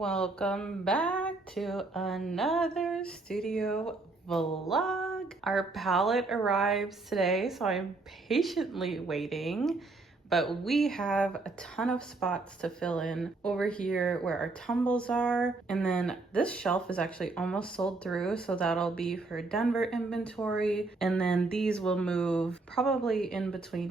Welcome back to another studio vlog. Our palette arrives today, so I'm patiently waiting, but we have a ton of spots to fill in over here where our tumbles are. And then this shelf is actually almost sold through, so that'll be for Denver inventory. And then these will move probably in between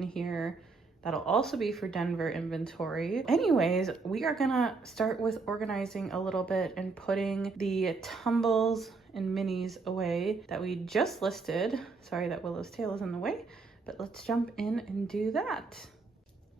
here. That'll also be for Denver inventory. Anyways, we are gonna start with organizing a little bit and putting the tumbles and minis away that we just listed. Sorry that Willow's tail is in the way, but let's jump in and do that.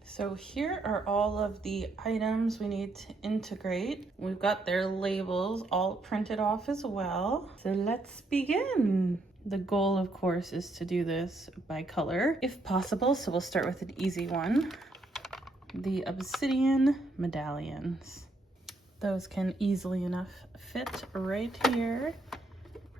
So here are all of the items we need to integrate. We've got their labels all printed off as well. So let's begin. The goal, of course, is to do this by color, if possible. So we'll start with an easy one. The obsidian medallions. Those can easily enough fit right here.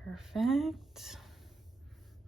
Perfect.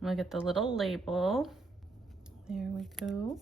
Look at the little label. There we go.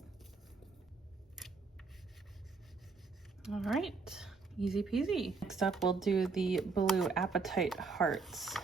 All right, easy peasy. Next up, we'll do the blue apatite hearts.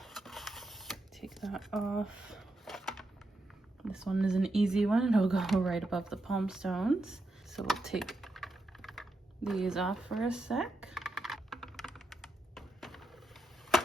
Take that off. This one is an easy one. It'll go right above the palm stones. So we'll take these off for a sec. I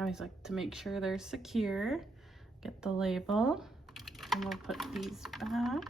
always like to make sure they're secure. Get the label, and we'll put these back.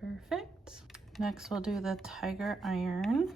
Perfect. Next, we'll do the tiger iron.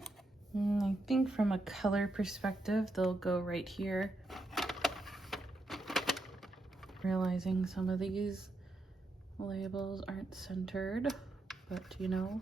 And I think from a color perspective, they'll go right here. Realizing some of these labels aren't centered, but you know,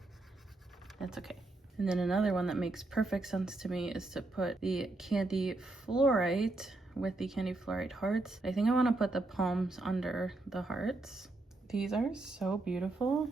that's okay. And then another one that makes perfect sense to me is to put the candy fluorite with the candy fluorite hearts. I think I want to put the palms under the hearts. These are so beautiful.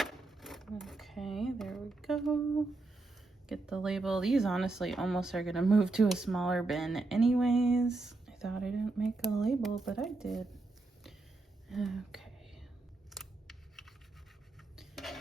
Okay, there we go. Get the label. These honestly almost are gonna move to a smaller bin anyways. I thought I didn't make a label, but I did. Okay.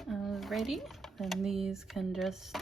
Alrighty, then these can just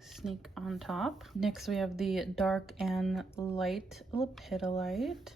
sneak on top. Next we have the dark and light lepidolite.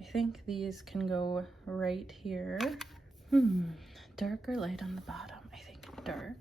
I think these can go right here. Dark or light on the bottom? I think dark.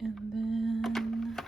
And then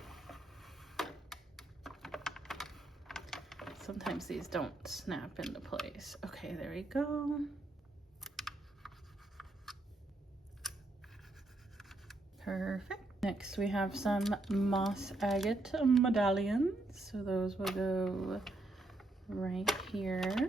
sometimes these don't snap into place. Okay, there we go. Perfect. Next we have some moss agate medallions. So those will go right here.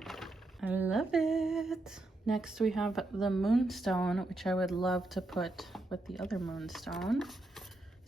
I love it. Next we have the moonstone, which I would love to put with the other moonstone.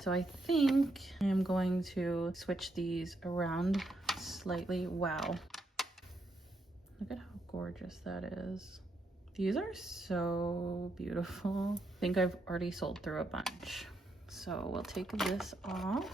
So I think I am going to switch these around slightly. Wow. Look at how gorgeous that is. These are so beautiful. I think I've already sold through a bunch. So we'll take this off.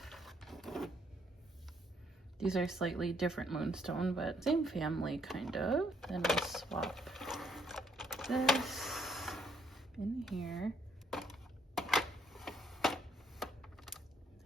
These are slightly different moonstone, but same family kind of. Then we'll swap this in here.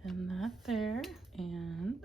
And that there, and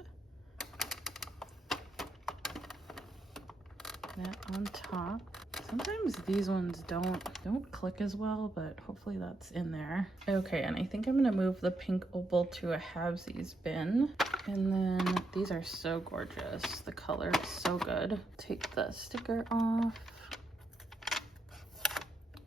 that on top. Sometimes these ones don't click as well, but hopefully that's in there. Okay, and I think I'm gonna move the pink opal to a halvesies bin. And then these are so gorgeous. The color is so good. Take the sticker off.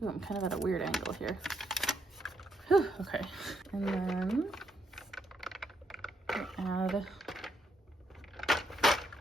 Ooh, I'm kind of at a weird angle here. Whew, okay, and then add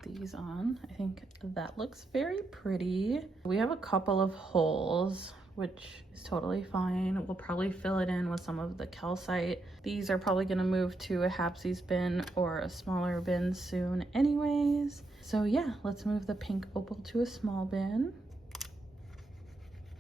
these on. I think that looks very pretty. We have a couple of holes, which is totally fine. We'll probably fill it in with some of the calcite. These are probably gonna move to a halvesies bin or a smaller bin soon anyways. So yeah, let's move the pink opal to a small bin.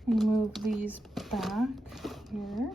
Move these back here.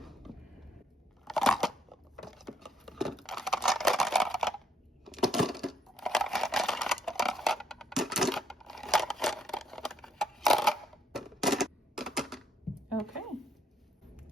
Okay.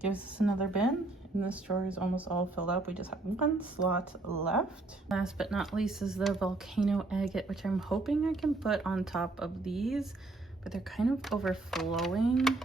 Gives us another bin. And this drawer is almost all filled up. We just have one slot left. Last but not least is the volcano agate, which I'm hoping I can put on top of these, but they're kind of overflowing.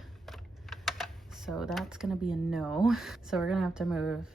So that's gonna be a no. So we're gonna have to move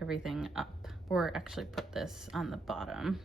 everything up, or actually put this on the bottom.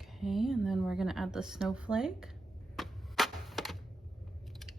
Okay, and then we're gonna add the snowflake.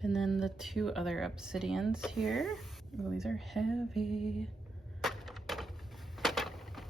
And then the two other obsidians here. Oh, these are heavy.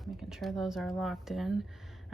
Making sure those are locked in.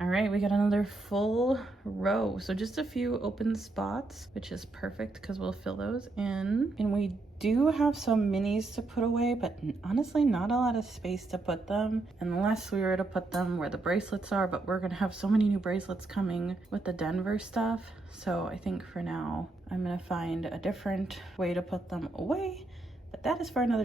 All right, we got another full row. So just a few open spots, which is perfect because we'll fill those in. And we do have some minis to put away, but honestly, not a lot of space to put them unless we were to put them where the bracelets are, but we're gonna have so many new bracelets coming with the Denver stuff. So I think for now, I'm gonna find a different way to put them away. But that is for another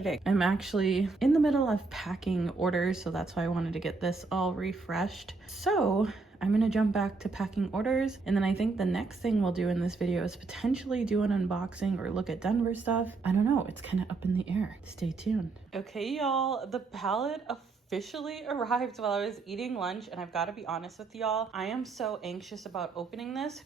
day. I'm actually in the middle of packing orders, so that's why I wanted to get this all refreshed. So I'm gonna jump back to packing orders, and then I think the next thing we'll do in this video is potentially do an unboxing or look at Denver stuff. I don't know, it's kind of up in the air. Stay tuned. Okay, y'all, the pallet officially arrived while I was eating lunch, and I've got to be honest with y'all, I am so anxious about opening this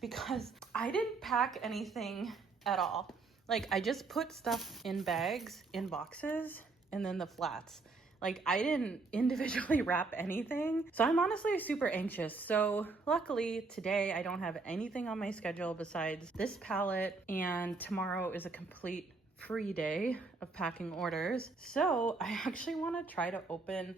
because I didn't pack anything at all. Like, I just put stuff in bags, in boxes, and then the flats. Like, I didn't individually wrap anything. So I'm honestly super anxious. So luckily today I don't have anything on my schedule besides this pallet, and tomorrow is a complete free day of packing orders. So I actually want to try to open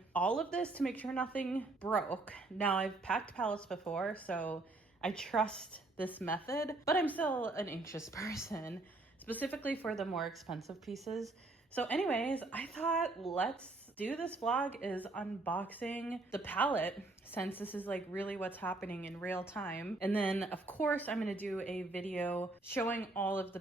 all of this to make sure nothing broke. Now, I've packed pallets before, so I trust this method, but I'm still an anxious person, specifically for the more expensive pieces. So anyways, I thought let's do this vlog is unboxing the palette, since this is like really what's happening in real time. And then of course I'm gonna do a video showing all of the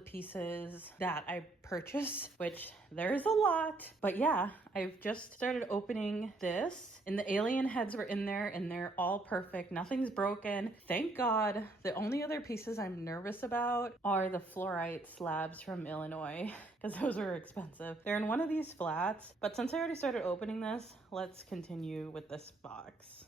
pieces that I purchased, which there's a lot. But yeah, I've just started opening this, and the alien heads were in there and they're all perfect. Nothing's broken, thank God. The only other pieces I'm nervous about are the fluorite slabs from Illinois, because those are expensive. They're in one of these flats, but since I already started opening this, let's continue with this box.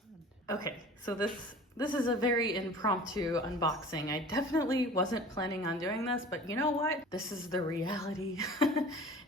Okay, so this is a very impromptu unboxing. I definitely wasn't planning on doing this, but you know what? This is the reality.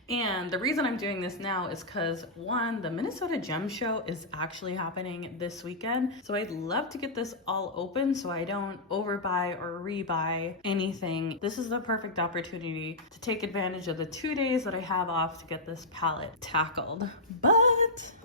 And the reason I'm doing this now is because, one, the Minnesota Gem Show is actually happening this weekend. So I'd love to get this all open so I don't overbuy or rebuy anything. This is the perfect opportunity to take advantage of the 2 days that I have off to get this palette tackled. But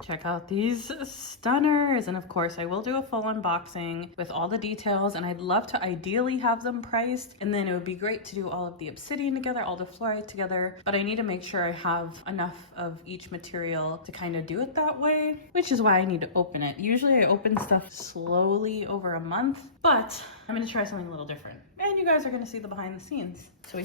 check out these stunners. And of course, I will do a full unboxing with all the details, and I'd love to ideally have them priced. And then it would be great to do all of the obsidian together, all the fluorite together. But I need to make sure I have enough of each material to kind of do it that way, which is why I need to open it. Usually I open stuff slowly over a month, but I'm gonna try something a little different. And you guys are gonna see the behind the scenes. So we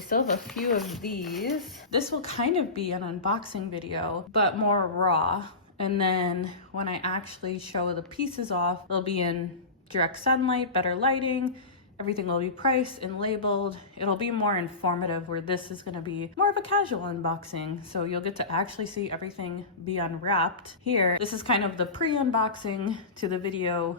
still have a few of these. This will kind of be an unboxing video, but more raw. And then when I actually show the pieces off, they'll be in direct sunlight, better lighting. Everything will be priced and labeled. It'll be more informative, where this is gonna be more of a casual unboxing. So you'll get to actually see everything be unwrapped. Here, this is kind of the pre-unboxing to the video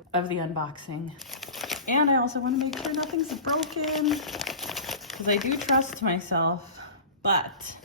of the unboxing. And I also wanna make sure nothing's broken, because I do trust myself, but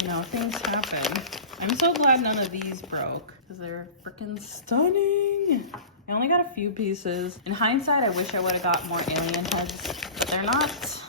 you know, things happen. I'm so glad none of these broke, because they're freaking stunning. I only got a few pieces. In hindsight, I wish I would have got more alien heads, but they're not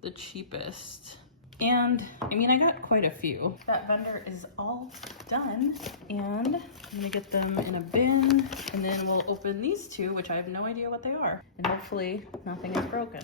the cheapest. And I mean, I got quite a few. That vendor is all done, and I'm gonna get them in a bin, and then we'll open these two, which I have no idea what they are. And hopefully nothing is broken.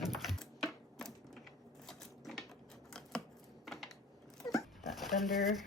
That vendor,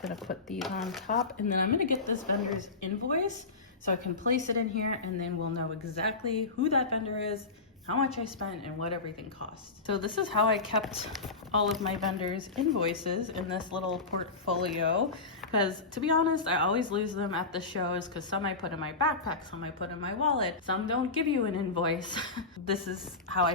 gonna put these on top, and then I'm gonna get this vendor's invoice so I can place it in here, and then we'll know exactly who that vendor is, how much I spent, and what everything cost. So this is how I kept all of my vendors' invoices in this little portfolio. Because to be honest, I always lose them at the shows because some I put in my backpack, some I put in my wallet, some don't give you an invoice. This is how I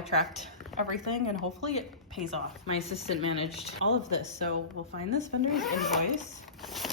tracked everything and hopefully it pays off. My assistant managed all of this, so we'll find this vendor's invoice.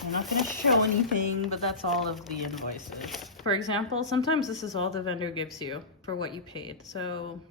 I'm not gonna show anything, but that's all of the invoices. For example, sometimes this is all the vendor gives you for what you paid, so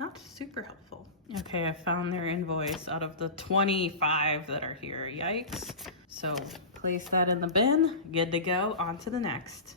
not super helpful. Okay, I found their invoice out of the 25 that are here, yikes. So place that in the bin, good to go, on to the next.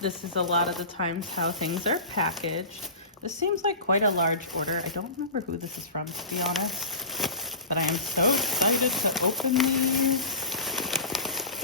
This is a lot of the times how things are packaged. This seems like quite a large order. I don't remember who this is from, to be honest, but I am so excited to open these.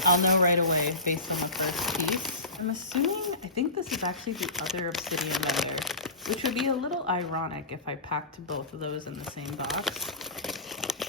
I'll know right away based on the first piece. I'm assuming, I think this is actually the other obsidian vendor, which would be a little ironic if I packed both of those in the same box.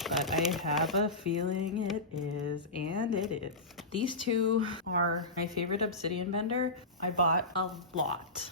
But I have a feeling it is, and it is. These two are my favorite obsidian vendor. I bought a lot.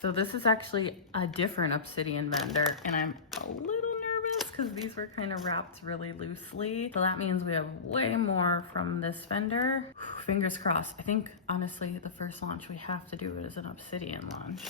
So this is actually a different obsidian vendor, and I'm a little nervous because these were kind of wrapped really loosely. So that means we have way more from this vendor. Whew, fingers crossed. I think honestly the first launch we have to do is an obsidian launch.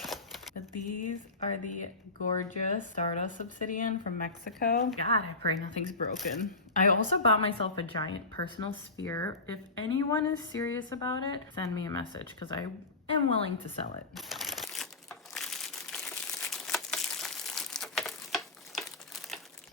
But these are the gorgeous Stardust obsidian from Mexico. God, I pray nothing's broken. I also bought myself a giant personal sphere. If anyone is serious about it, send me a message because I am willing to sell it.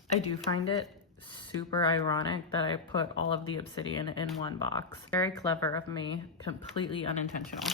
I do find it super ironic that I put all of the obsidian in one box. Very clever of me, completely unintentional.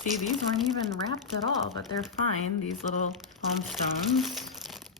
See, these weren't even wrapped at all, but they're fine. These little palm stones,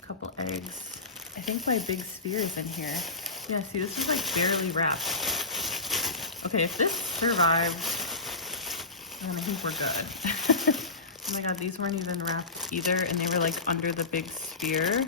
a couple eggs. I think my big sphere is in here. Yeah, see, this is like barely wrapped. Okay, if this survives, then I think we're good. Oh my God, these weren't even wrapped either, and they were like under the big sphere.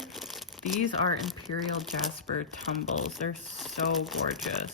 These are Imperial Jasper tumbles. They're so gorgeous.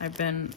I've been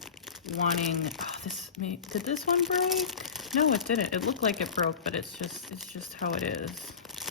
wanting, oh, did this one break? No, it didn't. It looked like it broke, but it's just how it is,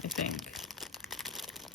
I think.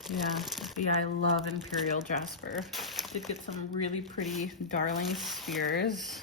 Yeah, I love Imperial Jasper. Did get some really pretty darling spheres.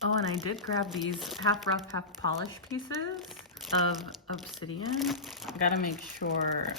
Oh, and I did grab these half rough, half polished pieces of obsidian. I gotta make sure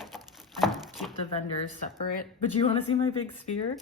I keep the vendors separate. But you wanna see my big sphere?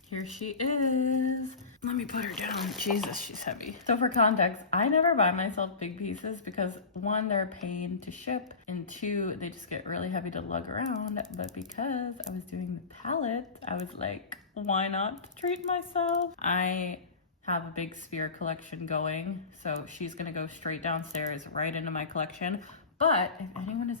Here she is. Let me put her down. Jesus, she's heavy. So for context, I never buy myself big pieces because one, they're a pain to ship, and two, they just get really heavy to lug around. But because I was doing the palette, I was like, why not treat myself? I have a big sphere collection going, so she's gonna go straight downstairs right into my collection. But if anyone is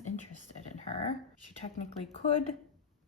interested in her, she technically could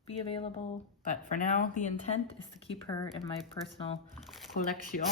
be available, but for now the intent is to keep her in my personal collection.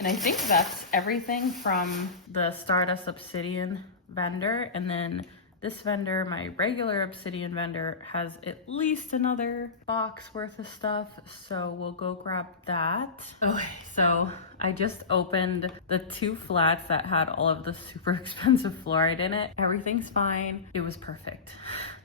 And I think that's everything from the Stardust obsidian vendor. And then this vendor, my regular obsidian vendor, has at least another box worth of stuff, so we'll go grab that. Okay, so I just opened the 2 flats that had all of the super expensive fluoride in it. Everything's fine. It was perfect.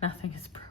Nothing is broken.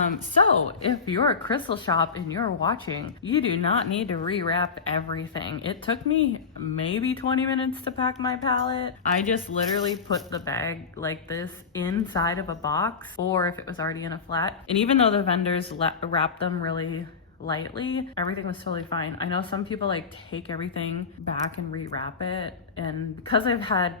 So if you're a crystal shop and you're watching, you do not need to rewrap everything. It took me maybe 20 minutes to pack my palette. I just literally put the bag like this inside of a box, or if it was already in a flat. And even though the vendors wrapped them really lightly, everything was totally fine. I know some people like take everything back and rewrap it, and because I've had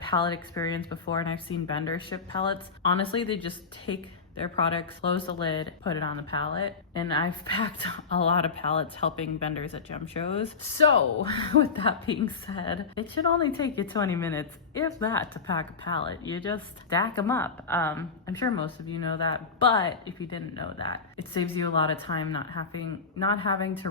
palette experience before and I've seen vendors ship palettes, honestly they just take their products, close the lid, put it on the pallet. And I've packed a lot of pallets helping vendors at gem shows. So with that being said, it should only take you 20 minutes, if that, to pack a pallet. You just stack them up. I'm sure most of you know that, but if you didn't know that, it saves you a lot of time not having to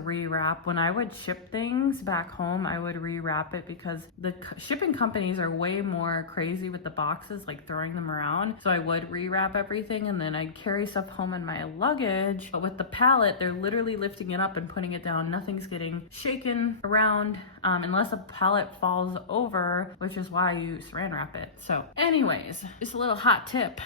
rewrap. When I would ship things back home, I would rewrap it because the shipping companies are way more crazy with the boxes, like throwing them around. So I would rewrap everything and then I'd carry stuff home in my luggage. But with the pallet, they're literally lifting it up and putting it down. Nothing's getting shaken around unless a pallet falls over, which is why you saran wrap it. So anyways, just a little hot tip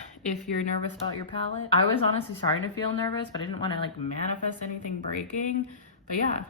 if you're nervous about your pallet. I was honestly starting to feel nervous, but I didn't want to like manifest anything breaking. But yeah,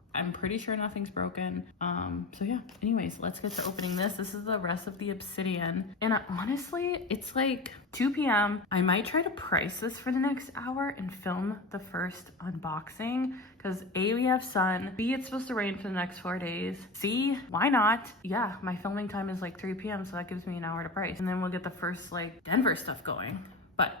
I'm pretty sure nothing's broken. So yeah, anyways, let's get to opening this. This is the rest of the obsidian. And honestly, it's like 2 p.m. I might try to price this for the next hour and film the first unboxing because A, we have sun, B, it's supposed to rain for the next 4 days, C, why not? Yeah, my filming time is like 3 p.m. so that gives me an hour to price. And then we'll get the first like Denver stuff going. But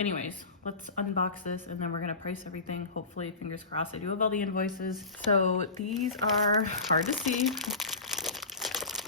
anyways, let's unbox this and then we're gonna price everything. Hopefully, fingers crossed. I do have all the invoices. So these are hard to see.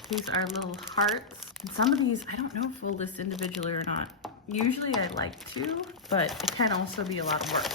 These are little hearts. And some of these, I don't know if we'll list individually or not. Usually I like to, but it can also be a lot of work.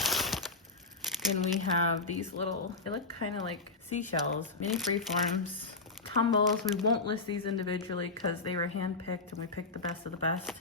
Then we have these little, they look kind of like seashells, mini freeforms, tumbles. We won't list these individually because they were hand-picked and we picked the best of the best.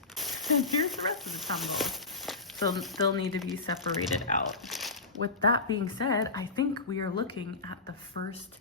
And here's the rest of the tumbles. So they'll need to be separated out. With that being said, I think we are looking at the first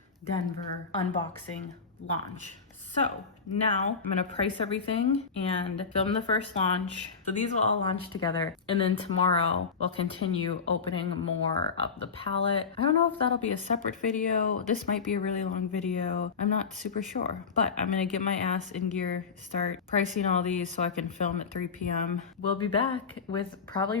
Denver unboxing launch. So now I'm gonna price everything and film the first launch. So these will all launch together. And then tomorrow we'll continue opening more of the pallet. I don't know if that'll be a separate video. This might be a really long video. I'm not super sure, but I'm gonna get my ass in gear, start pricing all these so I can film at 3 p.m. We'll be back with probably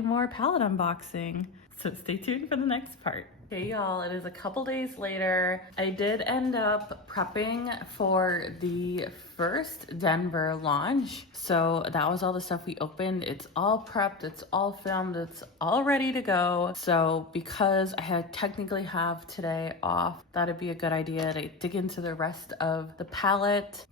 more pallet unboxing. So stay tuned for the next part. Okay, y'all, it is a couple days later. I did end up prepping for the first Denver launch. So that was all the stuff we opened. It's all prepped, it's all filmed, it's all ready to go. So because I had technically have today off, that'd be a good idea to dig into the rest of the palette.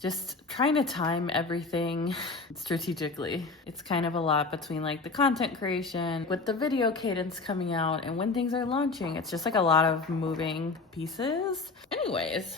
Just trying to time everything strategically. It's kind of a lot between like the content creation, with the video cadence coming out, and when things are launching. It's just like a lot of moving pieces. Anyways,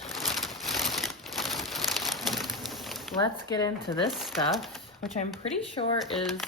let's get into this stuff, which I'm pretty sure is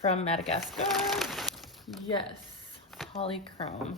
from Madagascar. Yes, polychrome.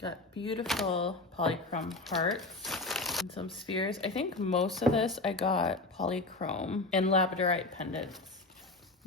Got beautiful polychrome hearts and some spheres. I think most of this I got polychrome and labradorite pendants.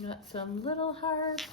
Got some little hearts.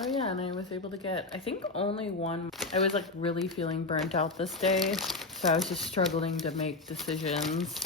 Oh yeah, and I was able to get, I think only one. I was like really feeling burnt out this day, so I was just struggling to make decisions.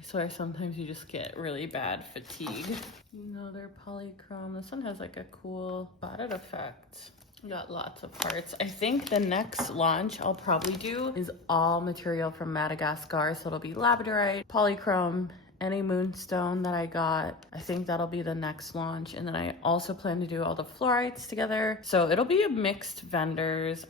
I swear sometimes you just get really bad fatigue. You know, they're polychrome. This one has like a cool spotted effect. Got lots of parts. I think the next launch I'll probably do is all material from Madagascar. So it'll be labradorite, polychrome, any moonstone that I got. I think that'll be the next launch. And then I also plan to do all the fluorites together. So it'll be a mixed vendors,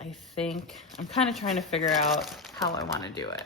I think. I'm kind of trying to figure out how I want to do it.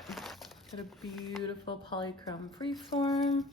Got a beautiful polychrome freeform.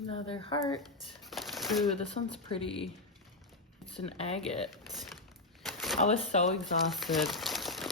Another heart. Ooh, this one's pretty. It's an agate. I was so exhausted.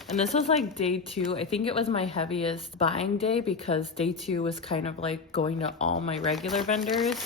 And this was like day 2. I think it was my heaviest buying day because day 2 was kind of like going to all my regular vendors.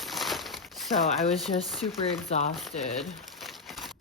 So I was just super exhausted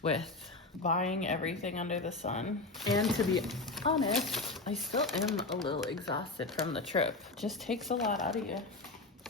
with buying everything under the sun. And to be honest, I still am a little exhausted from the trip. It just takes a lot out of you.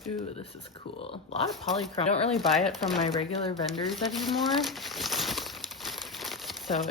Ooh, this is cool. A lot of polychrome. I don't really buy it from my regular vendors anymore. So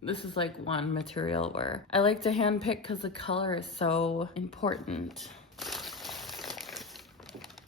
this is like one material where I like to hand pick because the color is so important.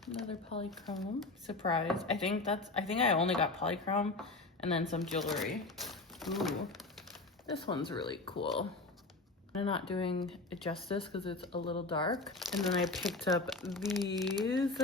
Another polychrome. Surprise. I think I only got polychrome and then some jewelry. Ooh, this one's really cool. I'm not doing it justice because it's a little dark. And then I picked up these.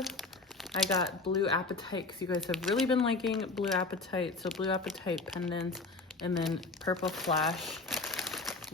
I got Blue Apatite because you guys have really been liking Blue Apatite. So Blue Apatite pendants, and then Purple Flash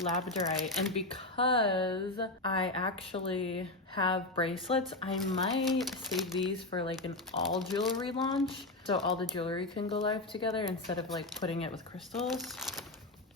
Labradorite. And because I actually have bracelets, I might save these for like an all jewelry launch, so all the jewelry can go live together instead of like putting it with crystals.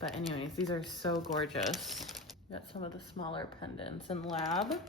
But anyways, these are so gorgeous. Got some of the smaller pendants in lab.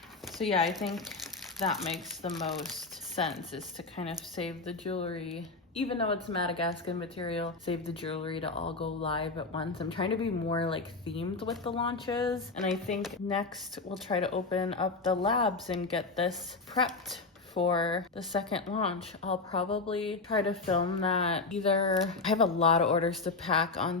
So yeah, I think that makes the most sense, is to kind of save the jewelry, even though it's Madagascar material, save the jewelry to all go live at once. I'm trying to be more like themed with the launches. And I think next we'll try to open up the labs and get this prepped for the second launch. I'll probably try to film that either, I have a lot of orders to pack on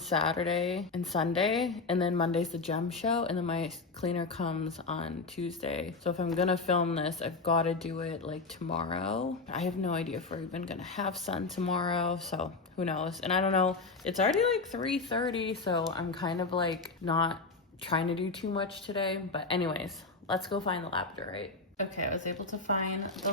Saturday and Sunday, and then Monday's the gem show, and then my cleaner comes on Tuesday. So if I'm gonna film this, I've got to do it like tomorrow. I have no idea if we're even gonna have sun tomorrow, so who knows. And I don't know, it's already like 3:30, so I'm kind of like not trying to do too much today. But anyways, let's go find the labradorite. Okay, I was able to find the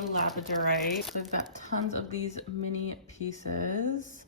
labradorite. So I've got tons of these mini pieces.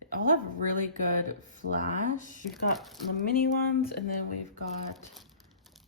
They all have really good flash. We've got the mini ones, and then we've got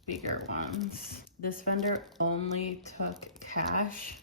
bigger ones. This vendor only took cash,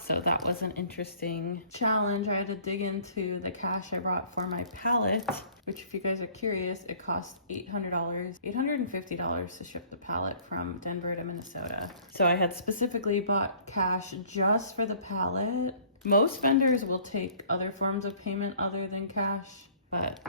so that was an interesting challenge. I had to dig into the cash I brought for my palette, which, if you guys are curious, it cost $850 to ship the palette from Denver to Minnesota. So I had specifically bought cash just for the palette. Most vendors will take other forms of payment other than cash, but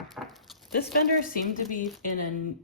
this vendor seemed to be in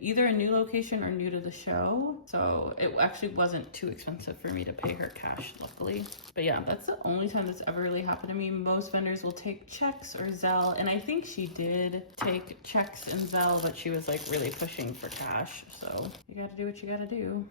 either a new location or new to the show. So it actually wasn't too expensive for me to pay her cash, luckily. But yeah, that's the only time that's ever really happened to me. Most vendors will take checks or Zelle. And I think she did take checks and Zelle, but she was like really pushing for cash. So you gotta do what you gotta do.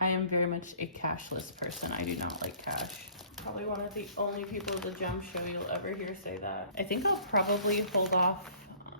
I am very much a cashless person. I do not like cash. Probably one of the only people at the gem show you'll ever hear say that. I think I'll probably hold off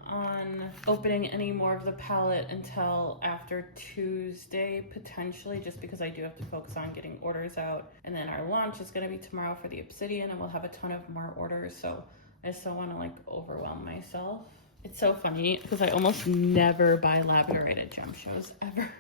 on opening any more of the palette until after Tuesday, potentially, just because I do have to focus on getting orders out. And then our launch is going to be tomorrow for the obsidian, and we'll have a ton of more orders, so I just don't want to like overwhelm myself. It's so funny because I almost never buy labradorite at gem shows ever,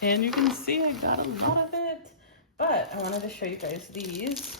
and you can see I got a lot of it. But I wanted to show you guys these.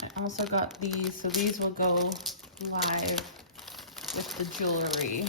I also got these, so these will go live with the jewelry.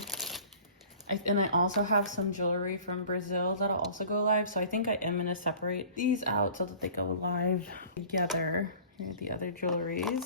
And I also have some jewelry from Brazil that'll also go live. So I think I am gonna separate these out so that they go live together. Here are the other jewelries.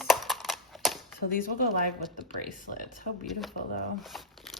So these will go live with the bracelets. How beautiful though.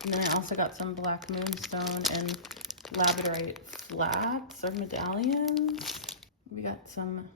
And then I also got some black moonstone and labradorite flats or medallions. We got some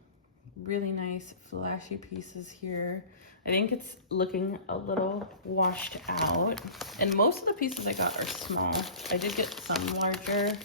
really nice flashy pieces here. I think it's looking a little washed out. And most of the pieces I got are small. I did get some larger,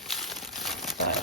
but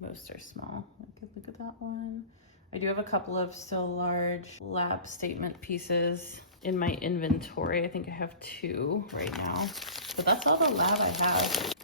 most are small. Look at that one. I do have a couple of still large lab statement pieces in my inventory. I think I have 2 right now. But that's all the lab I have.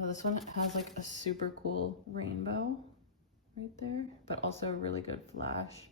Oh, this one has like a super cool rainbow right there, but also a really good flash.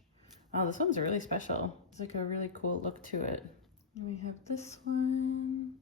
Oh, this one's really special. It's like a really cool look to it. And we have this one.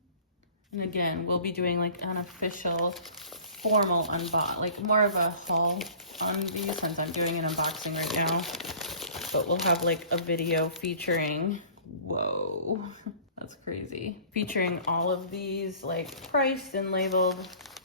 And again, we'll be doing like an official formal unbox, like more of a haul on these since I'm doing an unboxing right now. But we'll have like a video featuring, whoa, that's crazy. Featuring all of these like priced and labeled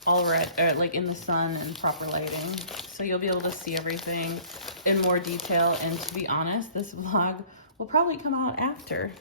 all red, or like in the sun and proper lighting. So you'll be able to see everything in more detail. And to be honest, this vlog will probably come out after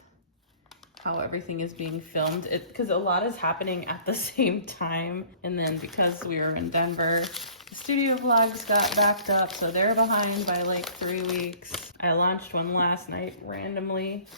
how everything is being filmed, because a lot is happening at the same time. And then because we were in Denver, the studio vlogs got backed up, so they're behind by like 3 weeks. I launched one last night randomly,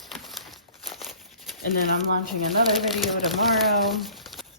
and then I'm launching another video tomorrow.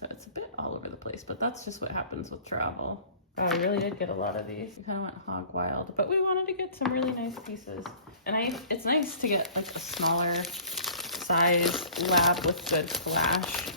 So it's a bit all over the place, but that's just what happens with travel. Oh, I really did get a lot of these. We kind of went hog wild, but we wanted to get some really nice pieces. And it's nice to get like a smaller size lab with good flash.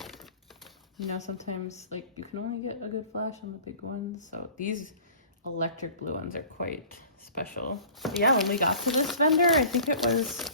You know, sometimes like you can only get a good flash on the big ones. So these electric blue ones are quite special. But yeah, when we got to this vendor, I think it was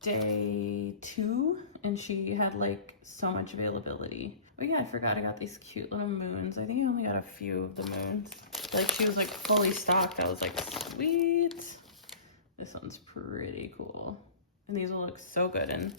day 2, and she had like so much availability. Oh yeah, I forgot I got these cute little moons. I think I only got a few of the moons. Like she was like fully stocked. I was like, sweet. This one's pretty cool. And these will look so good in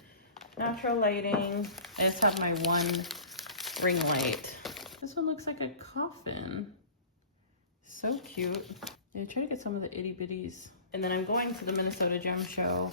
natural lighting. I just have my one ring light. This one looks like a coffin. So cute. Yeah, try to get some of the itty bitties. And then I'm going to the Minnesota Gem Show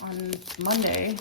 on Monday.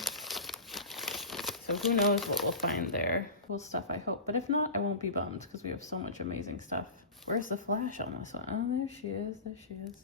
So who knows what we'll find there. Cool stuff, I hope. But if not, I won't be bummed because we have so much amazing stuff. Where's the flash on this one? Oh, there she is. There she is.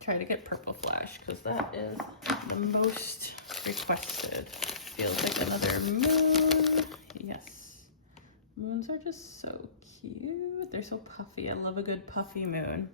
Try to get purple flash because that is the most requested. Feels like another moon. Yes. Moons are just so cute. They're so puffy. I love a good puffy moon.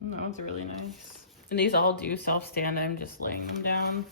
And that one's really nice. And these all do self-stand. I'm just laying them down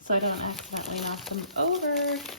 so I don't accidentally knock them over.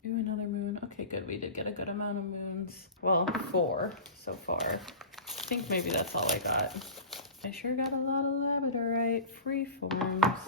Ooh, another moon. Okay, good. We did get a good amount of moons. Well, 4 so far. I think maybe that's all I got. I sure got a lot of labradorite freeforms.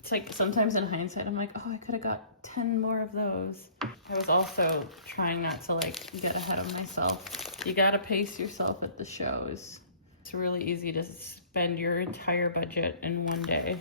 It's like sometimes in hindsight, I'm like, oh, I could have got 10 more of those. I was also trying not to like get ahead of myself. You gotta pace yourself at the shows. It's really easy to spend your entire budget in one day.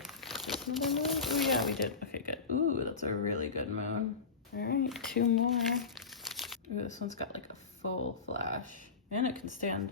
Oh yeah, we did. Okay, good. Ooh, that's a really good moon. All right, 2 more. Ooh, this one's got like a full flash. And it can stand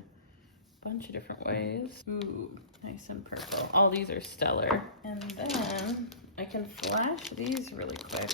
a bunch of different ways. Ooh, nice and purple. All these are stellar. And then I can flash these really quick.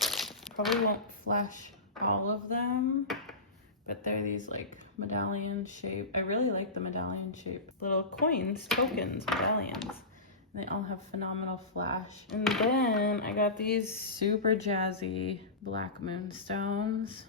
Probably won't flash all of them, but they're these like medallion shape. I really like the medallion shape. Little coins, tokens, medallions. And they all have phenomenal flash. And then I got these super jazzy black moonstones.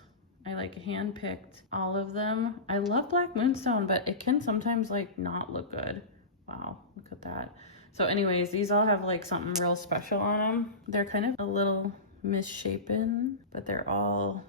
I like hand-picked all of them. I love black moonstone, but it can sometimes like not look good. Wow, look at that. So anyways, these all have like something real special on them. They're kind of a little misshapen, but they're all,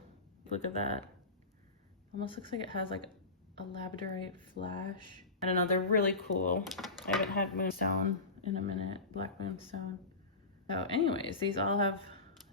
look at that. Almost looks like it has like a labradorite flash. I don't know, they're really cool. I haven't had moonstone in a minute, black moonstone. So anyways, these all have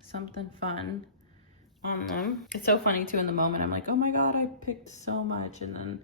something fun on them. It's so funny too in the moment. I'm like, oh my God, I picked so much. And then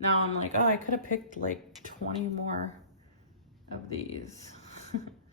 now I'm like, oh, I could have picked like 20 more of these.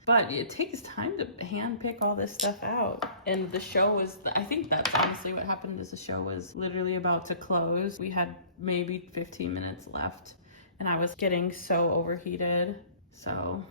But it takes time to hand pick all this stuff out. And the show was, I think that's honestly what happened is the show was literally about to close. We had maybe 15 minutes left and I was getting so overheated. So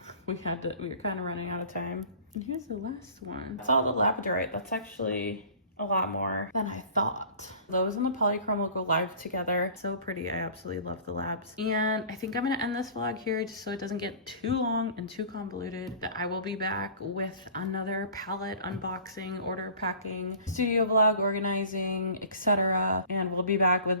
we were kind of running out of time. And here's the last one. That's all the labradorite. That's actually a lot more than I thought. Those and the polychrome will go live together. So pretty. I absolutely love the labs. And I think I'm gonna end this vlog here just so it doesn't get too long and too convoluted. That I will be back with another palette unboxing, order packing, studio vlog organizing, etc. And we'll be back with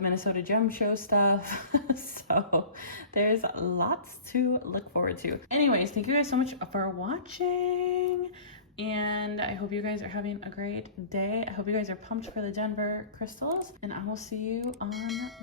Minnesota Gem Show stuff. So there's lots to look forward to. Anyways, thank you guys so much for watching. And I hope you guys are having a great day. I hope you guys are pumped for the Denver crystals. And I will see you on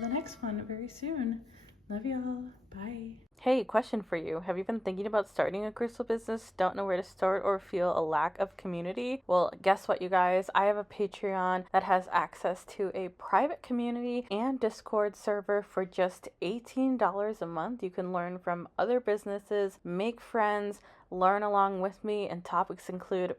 the next one very soon. Love y'all. Bye. Hey, question for you. Have you been thinking about starting a crystal business, don't know where to start, or feel a lack of community? Well, guess what, you guys? I have a Patreon that has access to a private community and Discord server for just $18 a month. You can learn from other businesses, make friends, learn along with me, and topics include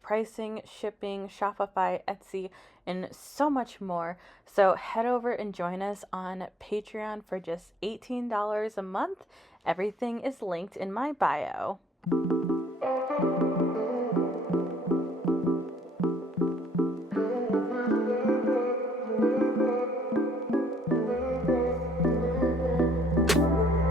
pricing, shipping, Shopify, Etsy, and so much more. So head over and join us on Patreon for just $18 a month. Everything is linked in my bio.